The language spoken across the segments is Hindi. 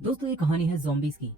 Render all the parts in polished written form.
दोस्तों ये कहानी है ज़ॉम्बीज़ की।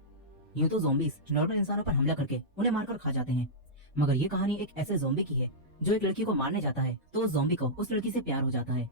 यूं तो ज़ॉम्बीज़ नॉर्मल इंसानों पर हमला करके उन्हें मारकर खा जाते हैं, मगर ये कहानी एक ऐसे ज़ॉम्बी की है जो एक लड़की को मारने जाता है तो उस ज़ॉम्बी को उस लड़की से प्यार हो जाता है।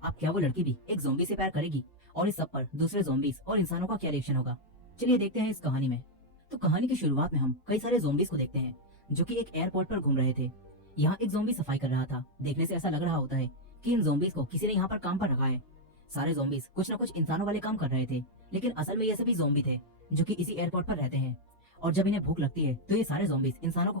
अब क्या वो लड़की भी एक ज़ॉम्बी से प्यार करेगी और इस सब पर दूसरे ज़ॉम्बीज़ और इंसानों का क्या रिएक्शन होगा? चलिए देखते हैं इस कहानी में। तो कहानी की शुरुआत में हम कई सारे ज़ॉम्बीज़ को देखते हैं जो कि एक एयरपोर्ट पर घूम रहे थे। यहाँ एक ज़ॉम्बी सफाई कर रहा था। देखने से ऐसा लग रहा होता है कि इन ज़ॉम्बीज़ को किसी ने यहाँ पर काम पर रखा है। सारे ज़ॉम्बीज़ कुछ न कुछ इंसानों वाले काम कर रहे थे, लेकिन असल में ये सभी ज़ॉम्बी थे जो कि इसी एयरपोर्ट पर रहते हैं। और जब इन्हें भूख लगती है तो ये सारे ज़ॉम्बीज़ इंसानों को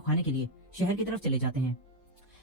खाने के लिए शहर की तरफ चले जाते हैं।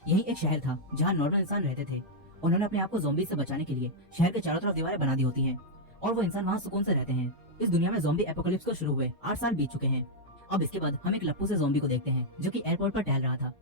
यही एक शहर था जहाँ नॉर्मल इंसान रहते थे। उन्होंने अपने आप को ज़ॉम्बीज़ से बचाने के लिए शहर के चारों तरफ दीवारें बना दी होती हैं और वो इंसान वहाँ सुकून से रहते हैं। इस दुनिया में ज़ॉम्बी एपोकलिप्स को शुरू हुए 8 साल बीत चुके हैं। अब इसके बाद हम एक लप्पू से ज़ॉम्बी को देखते हैं जो कि एयरपोर्ट पर टहल रहा था।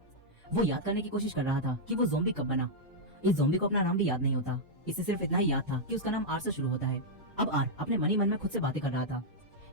वो याद करने की कोशिश कर रहा था कि वो ज़ॉम्बी कब बना। इस ज़ॉम्बी को अपना नाम भी याद नहीं होता। इसे सिर्फ इतना ही याद था कि उसका नाम आर से शुरू होता है। अब आर अपने मन ही मन में खुद से बातें कर रहा था।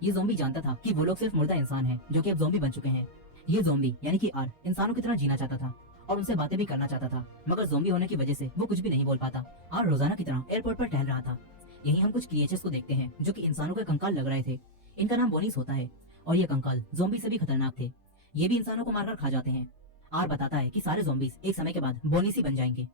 ये ज़ॉम्बी जानता था कि वो लोग सिर्फ मुर्दा इंसान हैं जो कि अब ज़ॉम्बी बन चुके हैं। ये ज़ॉम्बी यानी कि आर इंसानों की तरह जीना चाहता था और उनसे बातें भी करना चाहता था, मगर ज़ॉम्बी होने की वजह से वो कुछ भी नहीं बोल पाता। आर रोजाना की तरह एयरपोर्ट पर टहल रहा था। यहीं हम कुछ क्रिएचर्स को देखते हैं जो कि इंसानों के कंकाल लग रहे थे। इनका नाम बोनीस होता है और ये कंकाल ज़ॉम्बी से भी खतरनाक थे। ये भी इंसानों को मारकर खा जाते हैं। आर बताता है कि सारे ज़ॉम्बीज एक समय के बाद बोनीस ही बन जाएंगे।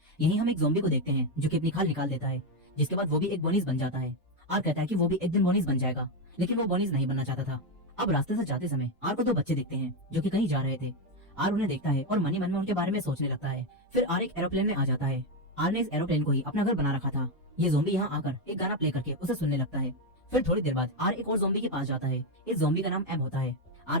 यहीं हम एक ज़ॉम्बी को देखते हैं जो कि अपनी खाल निकाल देता है, जिसके बाद वो भी एक बोनीस बन जाता है। आर कहता है कि वो भी एक दिन बोनीस बन जाएगा, लेकिन वो बोनीस नहीं बनना चाहता था। अब रास्ते से जाते समय आर को दो बच्चे दिखते हैं जो कि कहीं जा रहे थे। आर उन्हें देखता है और मन ही मन में उनके बारे में सोचने लगता है। फिर आर एक एरोप्लेन में आ जाता है। आर ने इस एरोप्लेन को ही अपना घर बना रखा था। ये ज़ॉम्बी यहाँ आकर एक गाना प्ले करके उसे सुनने लगता है। फिर थोड़ी देर बाद आर एक और ज़ॉम्बी के पास जाता है। इस ज़ॉम्बी का नाम एम होता है। आर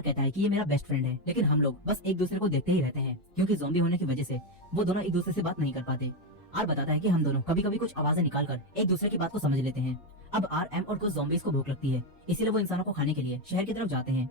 कहता है कि ये मेरा बेस्ट फ्रेंड है, लेकिन हम लोग बस एक दूसरे को देखते ही रहते हैं क्योंकि ज़ॉम्बी होने की वजह से वो दोनों एक दूसरे से बात नहीं कर पाते। आर बताता है कि हम दोनों कभी कभी कुछ आवाजें निकालकर एक दूसरे की बात को समझ लेते हैं। अब आर एम और कुछ ज़ॉम्बीज को भूख लगती है, इसीलिए वो इंसानों को खाने के लिए शहर की तरफ जाते हैं।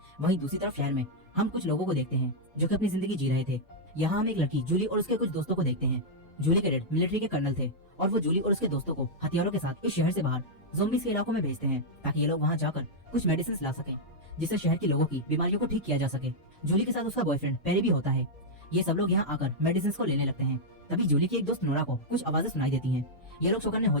वहीं दूसरी तरफ शहर में हम कुछ लोगों को देखते हैं जो कि अपनी जिंदगी जी रहे थे। यहाँ हम एक लड़की जूली और उसके कुछ दोस्तों को देखते हैं। जूली के डैड मिलिट्री के कर्नल थे और वो जूली और उसके दोस्तों को हथियारों के साथ इस शहर से बाहर ज़ॉम्बीज के इलाकों में भेजते हैं ताकि ये लोग वहाँ जाकर कुछ मेडिसिन ला सकें जिससे शहर के लोगों की बीमारियों को ठीक किया जा सके। जूली के साथ उसका बॉयफ्रेंड पेरी भी होता है। ये सब लोग यहाँ आकर मेडिसिन को लेने लगते हैं। तभी जूली की एक दोस्त नोरा को कुछ आवाजें सुनाई देती हैं। ये लोग चौकन्ने हो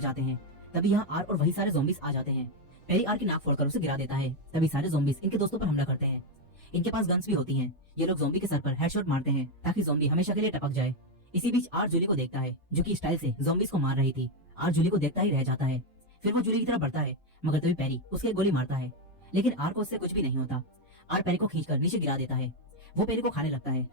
जाते हैं। तभी यहाँ आर और वही सारे ज़ॉम्बीज आ जाते हैं। पेरी आर की नाक फोड़कर उसे गिरा देता है। तभी सारे ज़ॉम्बीज इनके दोस्तों पर हमला करते हैं। इनके पास गन्स भी होती हैं। ये लोग ज़ॉम्बी के सर पर हेडशॉट मारते हैं ताकि ज़ॉम्बी हमेशा के लिए टपक जाए। इसी बीच आर जूली को देखता है जो कि स्टाइल से ज़ॉम्बीज को मार रही थी। आर जूली को देखता ही रह जाता है। फिर वो जूली की तरफ बढ़ता है, मगर तभी पेरी उसके एक गोली मारता है, लेकिन आर को उससे कुछ भी नहीं होता। आर पेरी को खींचकर नीचे गिरा देता है। वो पेरी को खाने लगता है।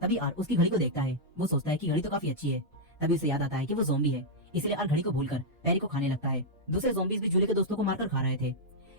तभी आर उसकी घड़ी को देखता है। वो सोचता है कि घड़ी तो काफी अच्छी है। तभी उसे याद आता है कि वो ज़ॉम्बी है, इसलिए आर घड़ी को भूलकर पेरी को खाने लगता है। दूसरे ज़ॉम्बीज भी जूली के दोस्तों को मारकर खा रहे थे।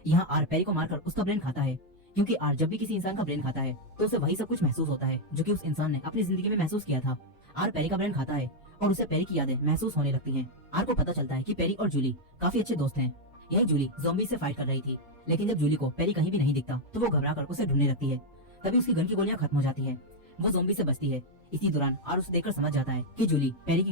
यहाँ आर पेरी को मारकर उसका ब्रेन खाता है, क्योंकि आर जब भी किसी इंसान का ब्रेन खाता है तो उसे वही सब कुछ महसूस होता है जो कि उस इंसान ने अपनी जिंदगी में महसूस किया था। आर पेरी का ब्रेन खाता है और उसे पेरी की यादें महसूस होने लगती हैं। आर को पता चलता है कि पेरी और जूली काफी अच्छे दोस्त हैं। यही जूली ज़ॉम्बी से फाइट कर रही थी, लेकिन जब जूली को पेरी कहीं भी नहीं दिखता तो वो घबराकर उसे ढूंढने लगती है। तभी उसकी गन की गोलियां खत्म हो जाती है। वो ज़ॉम्बी से बचती है। इसी दौरान आर उसे देखकर समझ जाता है कि जूली पेरी की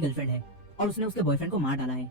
गर्लफ्रेंड है और उसने उसके बॉयफ्रेंड को मार डाला है।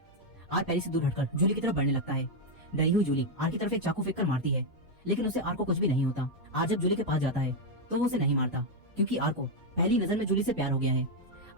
आर पेरी से दूर हटकर जूली की तरफ बढ़ने लगता है। डरी हुई जूली आर की तरफ एक चाकू फेंक कर मारती है, लेकिन उसे आर को कुछ भी नहीं होता। आर जब जूली के पास जाता है तो वो उसे नहीं मारता, क्योंकि आर को पहली नजर में जूली से प्यार हो गया है।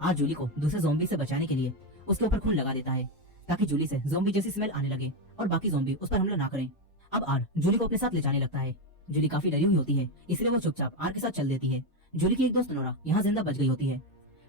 आर जूली को दूसरे ज़ॉम्बी से बचाने के लिए उसके ऊपर खून लगा देता है ताकि जूली से ज़ॉम्बी जैसी स्मेल आने लगे और बाकी ज़ॉम्बी उस पर हमला ना करें। अब आर जूली को अपने साथ ले जाने लगता है। जूली काफी डरी हुई होती है, इसलिए वो चुपचाप आर के साथ चल देती है। जूली की एक दोस्त नोरा यहाँ जिंदा बच गई होती है।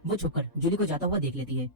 वो छुपकर जूली को जाता हुआ देख लेती है।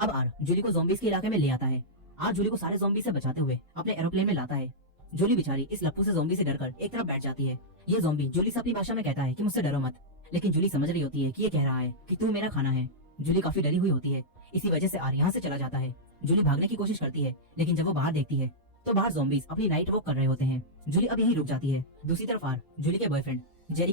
अब आर जूली को ज़ॉम्बीज के इलाके में ले आता है। आर जूली को सारे ज़ॉम्बी से बचाते हुए अपने एरोप्लेन में लाता है। जूली बेचारी इस लप्पू से ज़ॉम्बी से डरकर एक तरफ बैठ जाती है। ये ज़ॉम्बी जूली से अपनी भाषा में कहता है कि मुझसे डरो मत, लेकिन जूली समझ रही होती है कि ये कह रहा है कि तू मेरा खाना है। जूली काफी डरी हुई होती है, इसी वजह से आर यहाँ से चला जाता है। जूली भागने की कोशिश करती है, लेकिन जब वो बाहर देखती है तो बाहर ज़ॉम्बीज अपनी नाइट वॉक कर रहे होते हैं। जूली अब यहीं रुक जाती है। दूसरी तरफ आर जूली के बॉयफ्रेंड जेरी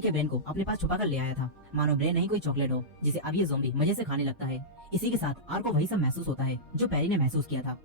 के ब्रेन को अपने पास छुपा कर ले आया था, मानो ब्रेन नहीं कोई चॉकलेट हो जिसे अब ये ज़ॉम्बी मजे से खाने लगता है। इसी के साथ आर को वही सब महसूस होता है जो पेरी ने महसूस किया था।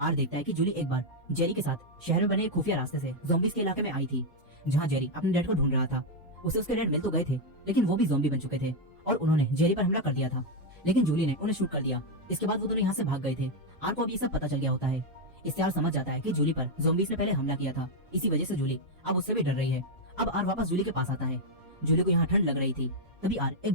आर देखता है कि जूली एक बार जेरी के साथ शहर में बने एक खुफिया रास्ते से ज़ॉम्बीज के इलाके में आई थी, जहाँ जेरी अपने डैड को ढूंढ रहा था। उसे उसके डैड मिल तो गए थे, लेकिन वो भी ज़ॉम्बी बन चुके थे और उन्होंने जेरी पर हमला कर दिया था, लेकिन जूली ने उन्हें शूट कर दिया। इसके बाद वो दोनों यहाँ से भाग गए थे। आर को अब ये सब पता चल गया होता है। इससे आर समझ जाता है कि जूली पर ज़ॉम्बीज ने पहले हमला किया था, इसी वजह से जूली अब उससे भी डर रही है। अब आर वापस जूली के पास आता है। जूली को यहाँ ठंड लग रही थी, तभी आर एक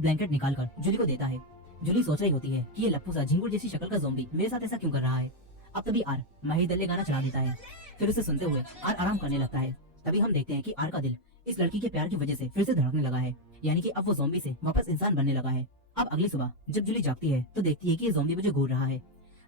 ब्लैंकेट निकालकर जूली को देता है। जूली सोच रही होती है कि ये लप्पू सा झिंगुर जैसी शक्ल का ज़ॉम्बी मेरे साथ ऐसा क्यों कर रहा है। अब तभी आर माही दल्ले गाना चला देता है। फिर उसे सुनते हुए आर आराम करने लगता है। तभी हम देखते हैं कि आर का दिल इस लड़की के प्यार की वजह से फिर से धड़कने लगा है, यानी कि अब वो ज़ॉम्बी से वापस इंसान बनने लगा है। अब अगली सुबह जब जूली जागती है तो देखती है कि ये ज़ॉम्बी मुझे घूर रहा है।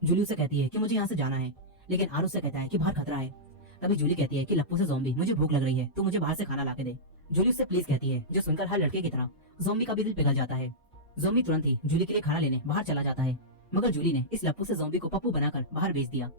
जूली उसे कहती है कि मुझे यहाँ से जाना है, लेकिन आर उससे कहता है कि बाहर खतरा है। तभी जूली कहती है कि लप्पू से ज़ॉम्बी, मुझे भूख लग रही है, तू मुझे बाहर से खाना ला के दे। जूली उससे प्लीज कहती है, जो सुनकर हर लड़के की तरह ज़ॉम्बी का भी दिल पिघल जाता है। ज़ॉम्बी तुरंत ही जूली के लिए खाना लेने बाहर चला जाता है, मगर जूली ने इस लप्पू से ज़ॉम्बी को पप्पू बनाकर बाहर भेज दिया।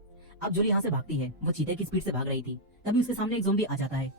अब जूली यहाँ से भागती है, वो चीते की स्पीड से भाग रही थी। तभी उसके सामने एक ज़ॉम्बी आ जाता है।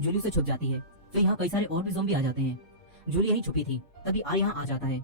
जूली उसे छुप जाती है, फिर यहाँ कई सारे और भी ज़ॉम्बी आ जाते हैं। जूली यहीं छुपी थी, तभी आर यहाँ आ जाता है।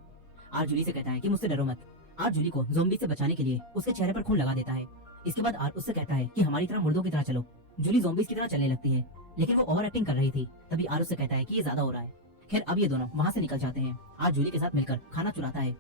आर जूली से कहता है कि मुझसे डरो मत। आर जूली को ज़ॉम्बी से बचाने के लिए उसके चेहरे पर खून लगा देता है। इसके बाद आर उससे कहता है कि हमारी तरह मुर्दों की तरह चलो। जूली ज़ॉम्बीज की तरह चलने लगती है, लेकिन वो ओवर एक्टिंग कर रही थी। तभी आर उससे कहता है कि ये ज्यादा हो रहा है। खैर अब ये दोनों वहाँ से निकल जाते हैं। आर जूली के साथ मिलकर खाना चुराता है।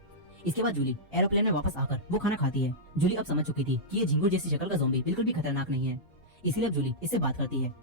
इसके बाद जूली एरोप्लेन में वापस आकर वो खाना खाती है। जूली अब समझ चुकी थी कि ये झिंगुर जैसी शक्ल का ज़ॉम्बी बिल्कुल भी खतरनाक नहीं है, इसीलिए अब जूली इससे बात करती है।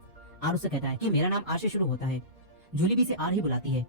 आर उससे कहता है कि मेरा नाम आर से शुरू होता है। जूली भी इसे आर ही बुलाती है।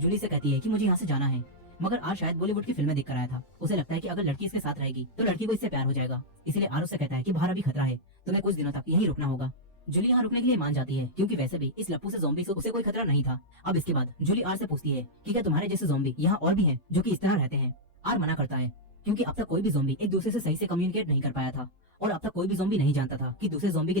जूली से कहती है कि मुझे यहाँ से जाना है, मगर आर शायद बॉलीवुड की फिल्में देखकर आया था। उसे लगता है कि अगर लड़की इसके साथ रहेगी तो लड़की को इससे प्यार हो जाएगा, इसलिए आर उससे कहता है कि बाहर अभी खतरा है, तुम्हें कुछ दिनों तक यहीं रुकना होगा। जूली यहाँ रुकने के लिए मान जाती है, क्योंकि वैसे भी इस लप्पू से ज़ॉम्बी से उसे कोई खतरा नहीं था। अब इसके बाद जूली आर से पूछती है कि क्या तुम्हारे जैसे ज़ॉम्बी यहाँ और भी हैं जो कि इस तरह रहते हैं। आर मना करता है, क्योंकि अब तक कोई भी ज़ॉम्बी एक दूसरे से सही से कम्युनिकेट नहीं कर पाया था, और अब तक कोई भी ज़ॉम्बी नहीं जानता था कि दूसरे ज़ॉम्बी के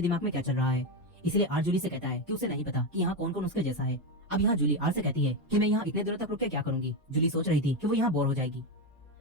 दिमाग में क्या चल रहा है। इसलिए आर जूली से कहता है कि उसे नहीं पता कि यहाँ कौन कौन उसके जैसा है। अब यहाँ जूली आर से कहती है कि मैं यहाँ इतने दिनों तक रुक के क्या करूंगी। जूली सोच रही थी कि वो यहाँ बोर हो जाएगी,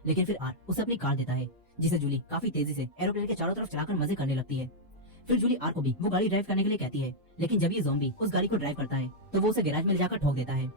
लेकिन फिर आर उसे अपनी कार देता है, जिसे जूली काफी तेजी से एरोप्लेन के चारों तरफ चलाकर मजे करने लगती है। फिर जूली आर को भी वो गाड़ी ड्राइव करने के लिए कहती है, लेकिन जब ये ज़ॉम्बी उस गाड़ी को ड्राइव करता है तो वो उसे गैराज में ले जाकर ठोक देता है।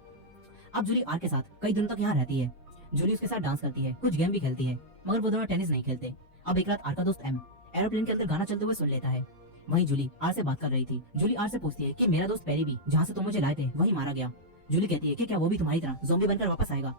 अब जूली आर के साथ कई दिनों तक यहाँ रहती है। जूली उसके साथ डांस करती है, कुछ गेम भी खेलती है, मगर वो दोनों टेनिस नहीं खेलते। अब एक रात आर का दोस्त एम एरोप्लेन के अंदर गाना चलते हुए सुन लेता है। वहीं जूली आर से बात कर रही थी। जूली आर से पूछती है कि मेरा दोस्त पेरी भी जहाँ से तुम मुझे लाए थे वहीं मारा गया। जूली कहती है कि क्या वो भी तुम्हारी तरह ज़ॉम्बी बनकर वापस आएगा,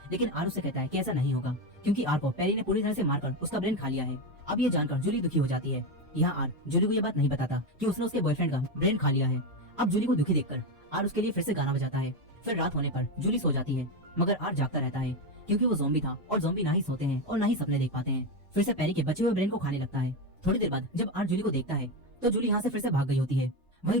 लेकिन आर उससे कहता है कि ऐसा नहीं होगा, क्योंकि आर को पेरी ने पूरी तरह से मारकर उसका ब्रेन खा लिया है। अब ये जानकर जूली दुखी हो जाती है। यहाँ आर जूली को ये बात नहीं बताता कि उसने उसके बॉयफ्रेंड का ब्रेन खा लिया है। अब जूली को दुखी देखकर आर उसके लिए फिर से गाना बजाता है। फिर रात होने पर जूली सो जाती है, मगर आर जागता रहता है, क्योंकि वो ज़ॉम्बी था और ज़ॉम्बी ना ही सोते हैं और ना ही सपने देख पाते हैं। फिर से पेरी के बचे हुए ब्रेन को खाने लगता है। थोड़ी देर बाद जब आर जूली को देखता है तो जूली यहाँ से फिर से भाग गई होती है। वहीं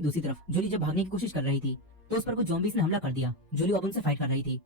दूसरी तरफ जूली जब भागने की कोशिश कर रही थी तो उस पर कुछ ज़ॉम्बीज ने हमला कर दिया। जूली अब उनसे फाइट कर रही थी।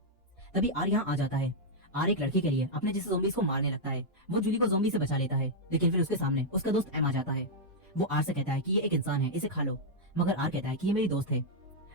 तभी आर यहाँ आ जाता है। आर एक लड़के के लिए अपने जैसे ज़ॉम्बीज को मारने लगता है। वो जूली को ज़ॉम्बी से बचा लेता है, लेकिन फिर उसके सामने उसका दोस्त एम आ जाता है। वो आर से कहता है कि ये एक इंसान है, इसे खा लो, मगर आर कहता है कि ये मेरी दोस्त है।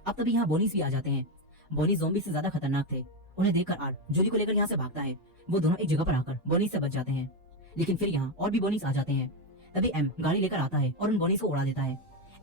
अब तभी यहाँ बोनीस भी आ जाते हैं। बोनीस ज़ॉम्बी से ज्यादा खतरनाक थे। उन्हें देखकर आर जूली को लेकर यहाँ से भागता है। वो दोनों एक जगह पर आकर बोनीस से बच जाते हैं, लेकिन फिर यहाँ और भी बोनीस आ जाते हैं। तभी एम गाड़ी लेकर आता है और उन बोनीस को उड़ा देता है।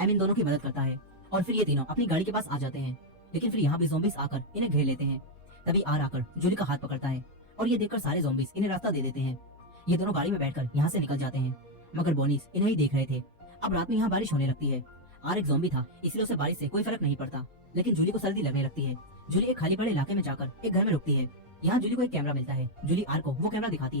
एम इन दोनों की मदद करता है और फिर ये तीनों अपनी गाड़ी के पास आ जाते हैं, लेकिन फिर यहाँ भी ज़ॉम्बीज आकर इन्हें घेर लेते हैं। तभी आर आकर जूली का हाथ पकड़ता है और ये देखकर सारे ज़ॉम्बीज इन्हें रास्ता दे देते हैं। ये दोनों गाड़ी में बैठकर यहाँ से निकल जाते हैं, मगर बोनीस इन्हें ही देख रहे थे। अब रात में यहाँ बारिश होने लगती है। आर एक ज़ॉम्बी था, इसलिए उसे बारिश से कोई फर्क नहीं पड़ता, लेकिन जूली को सर्दी लगने लगती है। जूली एक खाली पड़े इलाके में जाकर एक घर में रुकती है। यहाँ जूली को एक कैमरा मिलता है। जूली आर को वो कैमरा दिखाती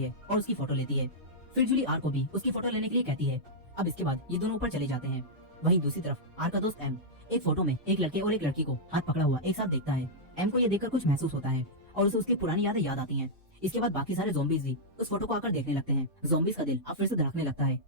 है और उसकी फोटो लेती है। फिर जूली आर को भी उसकी फोटो लेने के लिए कहती है। अब इसके बाद ये दोनों ऊपर चले जाते हैं। वहीं दूसरी तरफ आर का दोस्त एम एक फोटो में एक लड़के और एक लड़की को हाथ पकड़ा हुआ एक साथ देखता है। एम को ये देखकर कुछ महसूस होता है और उसे उसकी पुरानी यादें याद आती हैं। इसके बाद बाकी सारे ज़ॉम्बीज भी उस फोटो को आकर देखने लगते हैं। ज़ॉम्बीज का दिल अब फिर से धड़कने लगता है।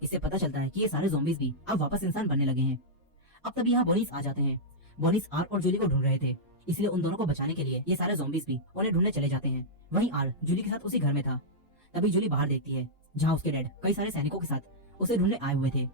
इससे पता चलता है कि ये सारे ज़ॉम्बीज भी अब वापस इंसान बनने लगे हैं। अब तभी यहाँ बोनीस आ जाते हैं। बोनीस आर और जूली को ढूंढ रहे थे, इसलिए उन दोनों को बचाने के लिए ये सारे ज़ॉम्बीज भी उन्हें ढूंढने चले जाते हैं। वहीं आर जूली के साथ उसी घर में था। तभी जूली बाहर देखती है, जहाँ उसके डैड कई सारे सैनिकों के साथ उसे ढूंढने आए हुए थे,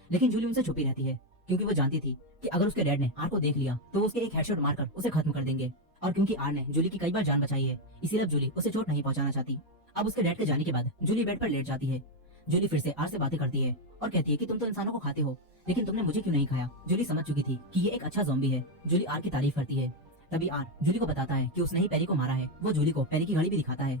लेकिन जूली उनसे छुपी रहती है, क्योंकि वो जानती थी कि अगर उसके डैड ने आर को देख लिया तो वो उसके एक हेडशॉट मारकर उसे खत्म कर देंगे। और क्योंकि आर ने जूली की कई बार जान बचाई है, इसीलिए अब जूली उसे चोट नहीं पहुंचाना चाहती। अब उसके डैड के जाने के बाद जूली बेड पर लेट जाती है। जूली फिर से आर से बातें करती है और कहती है कि तुम तो इंसानों को खाते हो, लेकिन तुमने मुझे क्यों नहीं खाया। जूली समझ चुकी थी कि ये एक अच्छा ज़ॉम्बी है। जूली आर की तारीफ करती है। तभी आर जूली को बताता है कि उसने ही पेरी को मारा है। वो जूली को पेरी की घड़ी भी दिखाता है।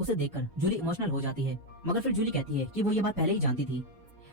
उसे देखकर जूली इमोशनल हो जाती है, मगर फिर जूली कहती है कि वो ये बात पहले ही जानती थी।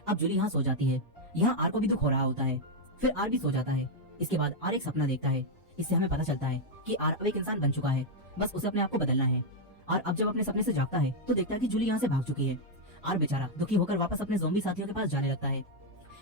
अब जूली यहाँ सो जाती है। यहाँ आर को भी दुख हो रहा होता है। फिर आर भी सो जाता है। इसके बाद आर एक सपना देखता है। इससे हमें पता चलता है कि आर अब एक इंसान बन चुका है, बस उसे अपने आप को बदलना है। आर अब जब अपने सपने से जागता है तो देखता है कि जूली यहाँ से भाग चुकी है। आर बेचारा दुखी होकर वापस अपने ज़ॉम्बी साथियों के पास जाने लगता है।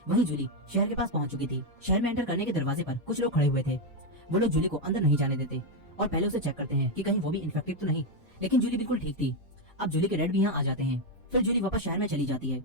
वहीं जूली शहर के पास पहुंच चुकी थी। शहर में एंटर करने के दरवाजे पर कुछ लोग खड़े हुए थे। वो लोग जूली को अंदर नहीं जाने देते और पहले उसे चेक करते हैं कि कहीं वो भी इन्फेक्टेड तो नहीं, लेकिन जूली बिल्कुल ठीक थी। अब जूली के डैड भी यहाँ आ जाते हैं। फिर जूली वापस शहर में चली जाती है।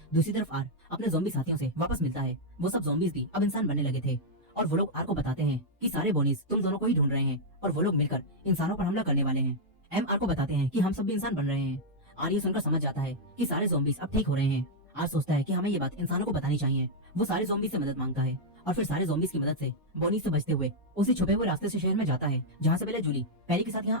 दूसरी तरफ आर अपने ज़ॉम्बी साथियों से वापस मिलता है। वो सब ज़ॉम्बीज भी अब इंसान बनने लगे थे और वो लोग आर को बताते हैं कि सारे बोनीस तुम दोनों को ही ढूंढ रहे हैं और वो लोग मिलकर इंसानों पर हमला करने वाले हैं। एम आर को बताते हैं कि हम सब भी इंसान बन रहे हैं। आर ये सुनकर समझ जाता है कि सारे ज़ॉम्बीज अब ठीक हो रहे हैं। आर सोचता है कि हमें ये बात इंसानों को बतानी चाहिए। वो सारे ज़ॉम्बीज से मदद मांगता है और फिर सारे ज़ॉम्बीज की मदद से बोनीस से बचते हुए उसी छुपे हुए रास्ते से शहर में जाता है जहाँ से पहले जूली पैरी के साथ यहाँ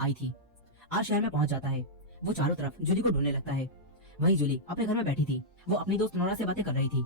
आई थी। आर शहर में पहुंच जाता है। वो चारों तरफ जूली को ढूंढने लगता है। वहीं जूली अपने घर में बैठी थी। वो अपनी दोस्त नोरा से बातें कर रही थी।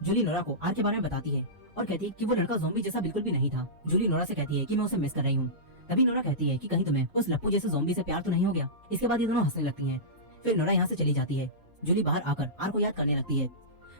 जूली नोरा को आर के बारे में बताती है और कहती है कि वो लड़का ज़ॉम्बी जैसा बिल्कुल भी नहीं था। जूली नोरा से कहती है कि मैं उसे मिस कर रही हूँ। तभी नोरा कहती है कि कहीं तुम्हें उस लप्पू जैसे ज़ॉम्बी से प्यार तो नहीं हो गया। इसके बाद ये दोनों हंसने लगती हैं। फिर नोरा यहाँ से चली जाती है। जूली बाहर आकर आर को याद करने लगती है।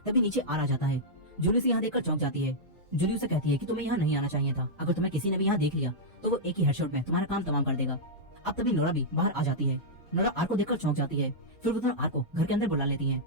तभी नीचे आर आ जाता है। जूली से यहाँ देखकर चौंक जाती है। जूली उसे कहती है कि तुम्हें यहाँ नहीं आना चाहिए था। अगर तुम्हें किसी ने भी यहाँ देख लिया तो वो एक ही हेडशॉट में तुम्हारा काम तमाम कर देगा। अब तभी नोरा भी बाहर आ जाती है। नोरा आर को देखकर चौंक जाती है। फिर वो दोनों आर को घर के अंदर बुला लेती हैं।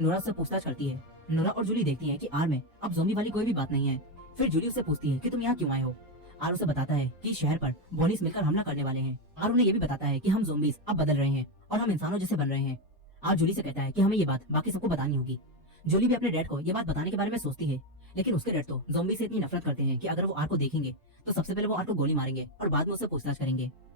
नोरा उससे पूछताछ करती है। नोरा और जूली देखती हैं कि आर में अब ज़ॉम्बी वाली कोई भी बात नहीं है। फिर जूली उससे पूछती है कि तुम यहाँ क्यों आए हो। आर उसे बताता है कि शहर पर बोनीस मिलकर हमला करने वाले हैं। आर उन्हें ये भी बताता है कि हम ज़ॉम्बीज अब बदल रहे हैं और हम इंसानों जैसे बन रहे हैं। आर जूली से कहता है कि हमें ये बात बाकी सबको बतानी होगी। जूली भी अपने डैड को ये बात बताने के बारे में सोचती है, लेकिन उसके डैड तो ज़ॉम्बी से इतनी नफरत करते हैं कि अगर वो आर को देखेंगे तो सबसे पहले वो आर को गोली मारेंगे और बाद में उससे पूछताछ करेंगे।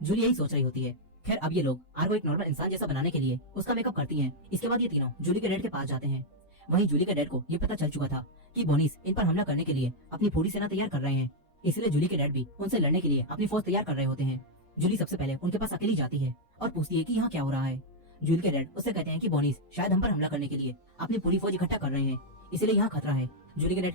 जूली यही सोच रही होती है। खैर अब ये लोग आर को एक नॉर्मल इंसान जैसा बनाने के लिए उसका मेकअप करती हैं। इसके बाद ये तीनों जूली के डैड के पास जाते हैं। वहीं जूली के डैड को ये पता चल चुका था कि बोनीस इन पर हमला करने के लिए अपनी पूरी सेना तैयार कर रहे हैं। इसलिए जूली के डैड भी उनसे लड़ने के लिए अपनी फौज तैयार कर रहे होते हैं। जूली सबसे पहले उनके पास अकेली जाती है और पूछती है कि यहाँ क्या हो रहा है। जूली के डैड उससे कहते हैं कि बोनीस शायद हम पर हमला करने के लिए अपनी पूरी फौज इकट्ठा कर रहे हैं, इसलिए यहाँ खतरा है। जूली के डैड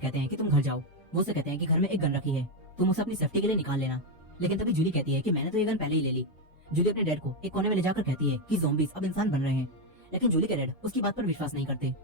कहते हैं कि तुम घर जाओ। वो उससे कहते हैं कि घर में एक गन रखी है, तुम उसे अपनी सेफ्टी के लिए निकाल लेना। लेकिन तभी जूली कहती है कि मैंने तो ये गन पहले ही ले ली। जूली अपने डैड को एक कोने में ले जाकर कहती है कि ज़ॉम्बीज अब इंसान बन रहे हैं, लेकिन जूली के डैड उसकी बात पर विश्वास नहीं करते।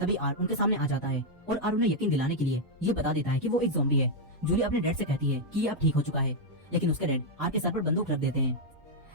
तभी आर उनके सामने आ जाता है और आर उन्हें यकीन दिलाने के लिए ये बता देता है कि वो एक ज़ॉम्बी है। जूली अपने डैड से कहती है कि ये अब ठीक हो चुका है, लेकिन उसके डैड आर के सर पर बंदूक रख देते हैं।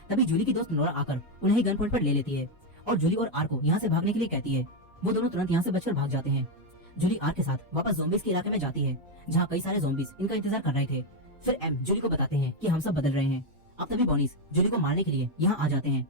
तभी जूली की दोस्त नोरा आकर उन्हें ही गन पॉइंट पर ले लेती है और जूली और आर को यहाँ से भागने के लिए कहती है। वो दोनों तुरंत यहाँ से बचकर भाग जाते हैं। जूली आर के साथ वापस ज़ॉम्बीज के इलाके में जाती है जहाँ कई सारे ज़ॉम्बीज इनका इंतजार कर रहे थे। फिर एम जूली को बताते हैं कि हम सब बदल रहे हैं। अब तभी बोनीस जूली को मारने के लिए यहाँ आ जाते हैं,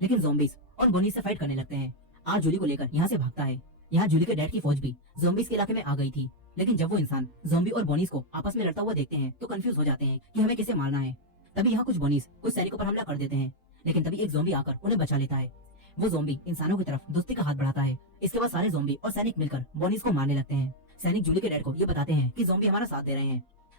लेकिन ज़ॉम्बीज और बोनीस से फाइट करने लगते हैं। आर जूली को लेकर यहाँ से भागता है। यहाँ जूली के डैड की फौज भी ज़ॉम्बीज के इलाके में आ गई थी, लेकिन जब वो इंसान ज़ॉम्बी और बोनीस को आपस में लड़ता हुआ देखते हैं तो कंफ्यूज हो जाते हैं कि हमें किसे मारना है। तभी यहाँ कुछ बोनीस कुछ सैनिकों पर हमला कर देते हैं, लेकिन तभी एक ज़ॉम्बी आकर उन्हें बचा लेता है। वो ज़ॉम्बी इंसानों की तरफ दोस्ती का हाथ बढ़ाता है। इसके बाद सारे ज़ॉम्बी और सैनिक मिलकर बोनीस को मारने लगते हैं। सैनिक जूली के डैड को ये बताते हैं कि ज़ॉम्बी हमारा साथ दे रहे हैं।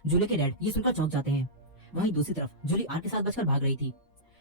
जूली के डैड ये सुनकर चौंक जाते हैं। वहीं दूसरी तरफ जूली आर के साथ बचकर भाग रही थी।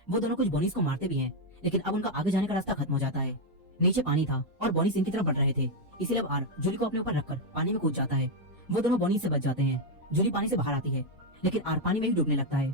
वो दोनों कुछ बोनीस को मारते भी हैं, लेकिन अब उनका आगे जाने का रास्ता खत्म हो जाता है। नीचे पानी था और बोनीस इनकी तरफ बढ़ रहे थे, इसलिए अब आर जूली को अपने ऊपर रखकर पानी में कूद जाता है। वो दोनों बोनीस से बच जाते हैं। जूली पानी से बाहर आती है, लेकिन आर पानी में ही डूबने लगता है।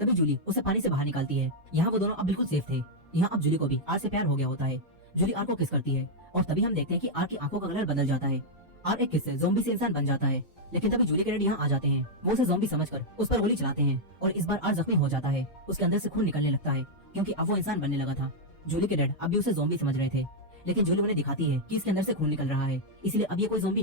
तभी जूली उसे पानी से बाहर निकालती है। यहाँ वो दोनों अब बिल्कुल सेफ थे। यहाँ अब जूली को भी आर से प्यार हो गया होता है। जूली आर को किस करती है और तभी हम देखते हैं कि आर की आंखों का कलर बदल जाता है। आर एक किस से ज़ॉम्बी से इंसान बन जाता है, लेकिन तभी जूली के डैड यहाँ आ जाते हैं। वो उसे ज़ॉम्बी समझकर उस पर गोली चलाते हैं और इस बार आर जख्मी हो जाता है। उसके अंदर से खून निकलने लगता है क्योंकि अब वो इंसान बनने लगा था। जूली के डैड अब भी उसे ज़ॉम्बी समझ रहे थे, लेकिन जूली उन्हें दिखाती है कि इसके अंदर से खून निकल रहा है, इसलिए अब ये कोई ज़ॉम्बी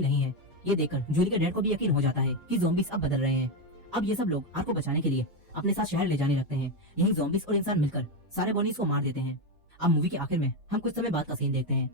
नहीं है। ये देखकर जूली के डैड को भी यकीन हो जाता है कि ज़ॉम्बीज अब बदल रहे हैं। अब ये सब लोग आर को बचाने के लिए अपने साथ शहर ले जाने लगते हैं। यही ज़ॉम्बीज और इंसान मिलकर सारे बोनीस को मार देते हैं। अब मूवी के आखिर में हम कुछ समय बाद का सीन देखते हैं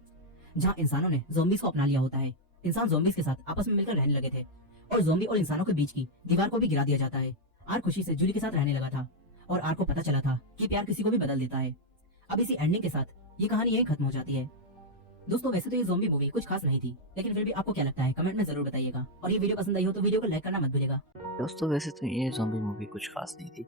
जहाँ इंसानों ने ज़ॉम्बीज को अपना लिया होता है। इंसान ज़ॉम्बीज के साथ आपस में मिलकर रहने लगे थे और ज़ॉम्बी और इंसानों के बीच की दीवार को भी गिरा दिया जाता है। आर खुशी से जूली के साथ रहने लगा था और आर को पता चला था कि प्यार किसी को भी बदल देता है। अब इसी एंडिंग के साथ ये कहानी यही खत्म हो जाती है। दोस्तों वैसे तो ये ज़ॉम्बी मूवी कुछ खास नहीं थी, लेकिन फिर भी आपको क्या लगता है कमेंट में जरूर बताइएगा और ये वीडियो पसंद आई हो तो वीडियो को लाइक करना मत भूलिएगा। दोस्तों वैसे तो ये ज़ॉम्बी मूवी कुछ खास नहीं थी,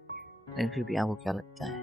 लेकिन फिर भी आपको क्या लगता है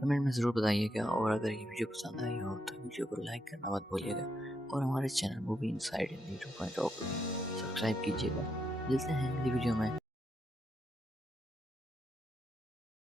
कमेंट में ज़रूर बताइएगा। और अगर ये वीडियो पसंद आई हो तो वीडियो को लाइक करना मत भूलिएगा और हमारे चैनल मूवी इनसाइड इंडिया 2.0 को सब्सक्राइब कीजिएगा। मिलते हैं अगली वीडियो में।